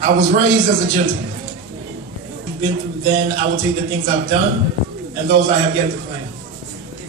I was raised as a gentleman. You've been through then, I will tell you the things I've done and those I have yet to plan.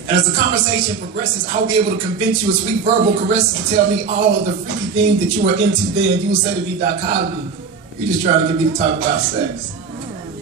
And as the conversation progresses, I'll be able to convince you with sweet verbal caresses to tell me all of the freaky things that you were into then. You will say to me, dichotomy, you're just trying to get me to talk about sex.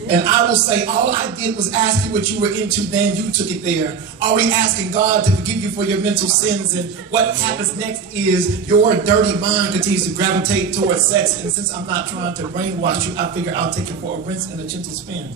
And I will say, all I did was ask you what you were into then, you took it there. Are we asking God to forgive you for your mental sins? And what happens next is your dirty mind continues to gravitate towards sex. And since I'm not trying to brainwash you, I figure I'll take you for a rinse and a gentle spin.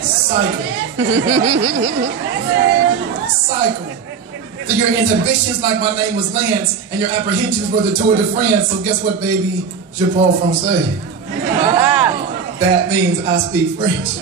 Cycle. Cycle. So your inhibitions, like my name was Lance, and your apprehensions were the Tour de France. So guess what, baby? Je parle français. That means I speak French.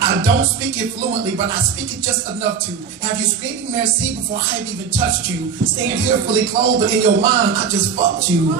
I don't speak it fluently, but I speak it just enough to have you screaming merci before I have even touched you. Stand here fully clothed, but in your mind, I just fucked you.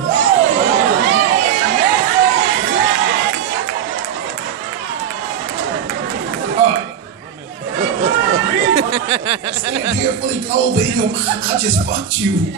Stand here fully clothed, but in your mind, I just fucked you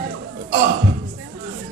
up.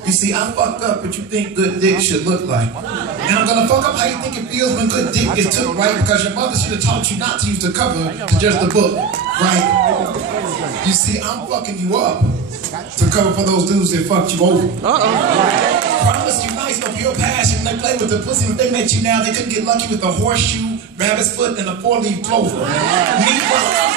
You see, I fucked up what you think good dick should look like. And I'm gonna fuck up how you think it feels when good dick is took, right? Because your mother should have taught you not to use the cover to judge the book, right? You see, I'm fucking you up to cover for those dudes that fucked you over. Promise you nice, no pure passion. They play with the pussy. When they met you now, they couldn't get lucky with a horseshoe, rabbit's foot, and a four-leaf clover. Meanwhile, I'm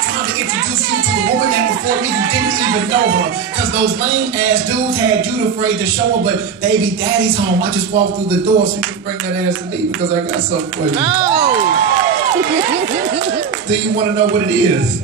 trying to introduce you to the woman that before me you didn't even know her. Cause those lame-ass dudes had you afraid to show her, but baby, daddy's home. I just walked through the door so you can bring that ass to me because I got something for you. Oh. Do you want to know what it is?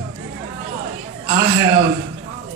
I have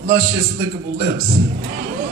luscious, lickable lips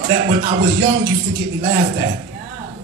that when I was young used to get me laughed at.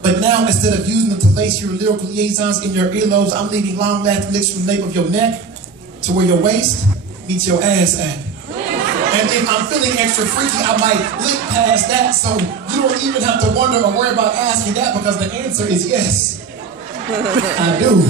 But now, instead of using them to lace your lyrical liaisons in your earlobes, I'm leaving long-lasting licks from the nape of your neck to where your waist meets your ass at. And if I'm feeling extra freaky, I might lick past that, so you don't even have to wonder or worry about asking that because the answer is yes. I do.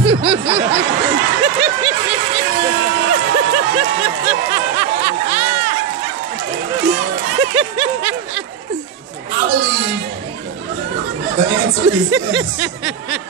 I believe the answer is yes.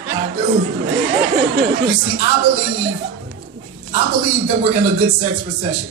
I do. You see, I believe that we're in a good sex recession.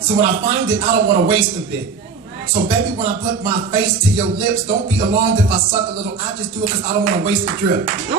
So when I find it, I don't want to waste a bit. So baby, when I put my face to your lips, don't be alarmed if I suck a little. I just do it because I don't want to waste the drip. Okay,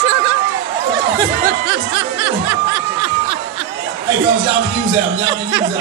sugar. Hey, fellas, y'all can use that. Y'all can use that.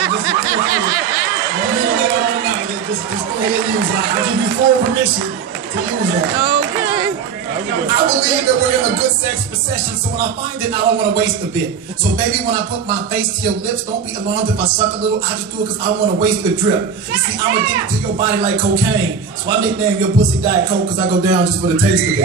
Just go ahead and use that. I give you full permission to use that. Okay. I believe that we're in a good sex recession, so when I find it, I don't want to waste a bit. So baby, when I put my face to your lips, don't be alarmed if I suck a little. I just do it because I don't want to waste the drip. You see, I'm addicted to your body like cocaine. So I nickname your pussy Diet Coke because I go down just for the taste of it. You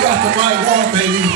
got the right one, baby.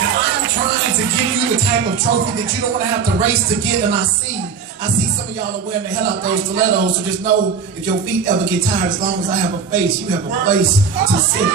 And I'm trying to give you the type of trophy that you don't want to have to race to get, and I see some of y'all are wearing the hell out those stilettos, so just know if your feet ever get tired, as long as I have a face, you have a place to sit.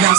Now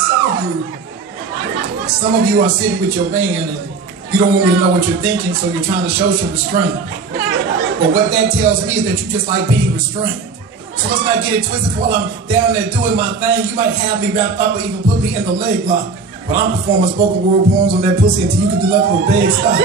some of you are sitting with your man and you don't want me to know what you're thinking, so you're trying to show some restraint. But what that tells me is that you just like being restrained. So let's not get it twisted. While I'm down there doing my thing, you might have me wrapped up or even put me in the leg lock. But I'm performing spoken word poems on that pussy until you can do nothing but beg stop.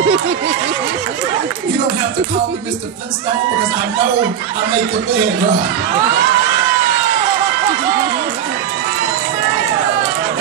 You don't have to call me Mr. Flintstone because I know I make the bed rock.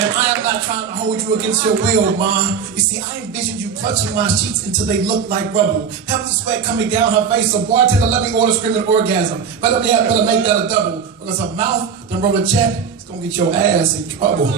And I am not trying to hold you against your will, Ma. You see, I envisioned you clutching my sheets until they look like rubble. Pepper sweat coming down her face, so bartender, let me order screaming orgasm. Better make that a double. Because her mouth, then roll a check, it's gonna get your ass in trouble.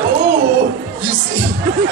Oh, you see. I'm gonna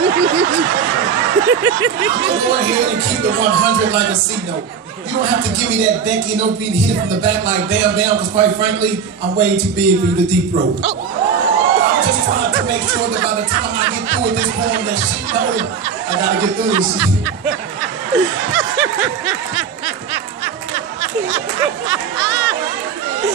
go ahead and keep it 100 like a C note. You don't have to give me that Becky and don't be hit from the back like bam bam, because quite frankly, I'm way too big for you to deep throat. I'm just trying to make sure that by the time I get through with this poem that she knows I gotta get through this shit.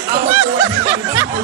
I'm gonna go ahead and keep it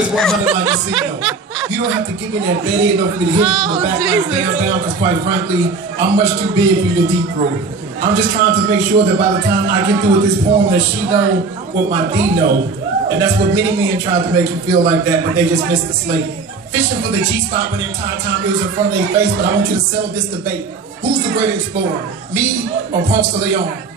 this 100 like a casino. You don't have to give me that Betty and don't for me to hit it from the back like damn down, because quite frankly, I'm much too big for you to deep throat. I'm just trying to make sure that by the time I get through with this poem that she know what my D know. And that's what many men tried to make you feel like that, but they just missed the slate. Fishing for the G-spot when the entire time it was in front of their face, but I want you to settle this debate. Who's the greater explorer, me or Ponce de Leon?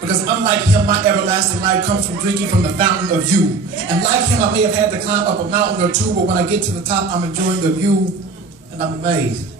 Because unlike him, my everlasting life comes from drinking from the fountain of you. And like him, I may have had to climb up a mountain or two, but when I get to the top, I'm enjoying the view, and I'm amazed.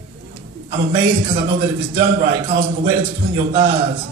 I'm amazed because I know that if it's done right, causing a wetness between your thighs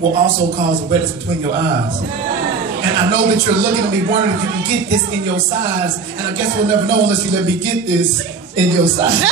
will also cause a wetness between your eyes. And I know that you're looking at me wondering if you can get this in your size, and I guess we'll never know unless you let me get this in your size.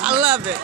I love it.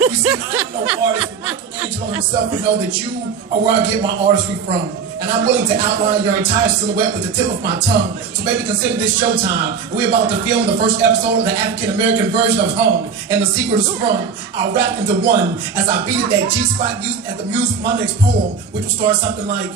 You see, I'm no artist, but Michelangelo himself would know that you are where I get my artistry from. And I'm willing to outline your entire silhouette with the tip of my tongue. So baby, consider this showtime. We're about to film the first episode of the African-American version of Hung, and the secret is sprung. I'll wrap into one as I beat at that G-spot used at the muse for my next poem, which will start something like,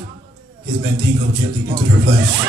his mandingo gently entered her flesh.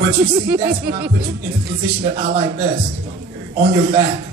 But you see, that's when I put you into the position that I like best. On your back,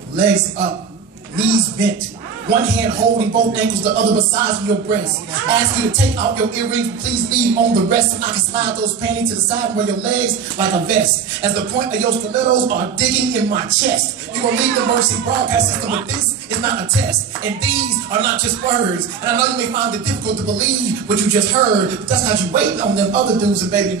legs up, knees bent, one hand holding both ankles, the other massaging your breast. Ask you to take out your earrings, please leave on the rest, so I can slide those panties to the side and wear your legs like a vest. As the point of your stilettos are digging in my chest, you will leave the Mercy broadcast system, but this is not a test. And these are not just words. And I know you may find it difficult to believe what you just heard, but that's not you waiting on them other dudes, and baby,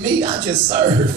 me, I just serve.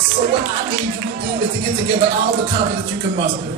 So what I need you to do is to get together all the confidence you can muster.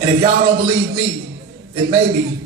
And if y'all don't believe me, then maybe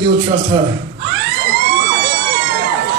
you'll trust her.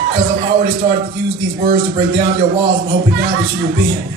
Because I've already started to use these words to break down your walls. I'm hoping now that you will bend.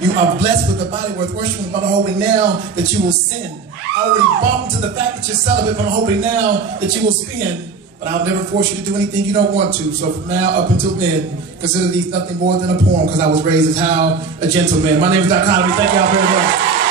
You are blessed with a body worth worshiping, but I'm hoping now that you will sin. I already bought into the fact that you're celibate, but I'm hoping now that you will spin. But I'll never force you to do anything you don't want to. So from now up until then, consider these nothing more than a poem, because I was raised as how a gentleman. My name is Doc Connolly. Thank y'all very much.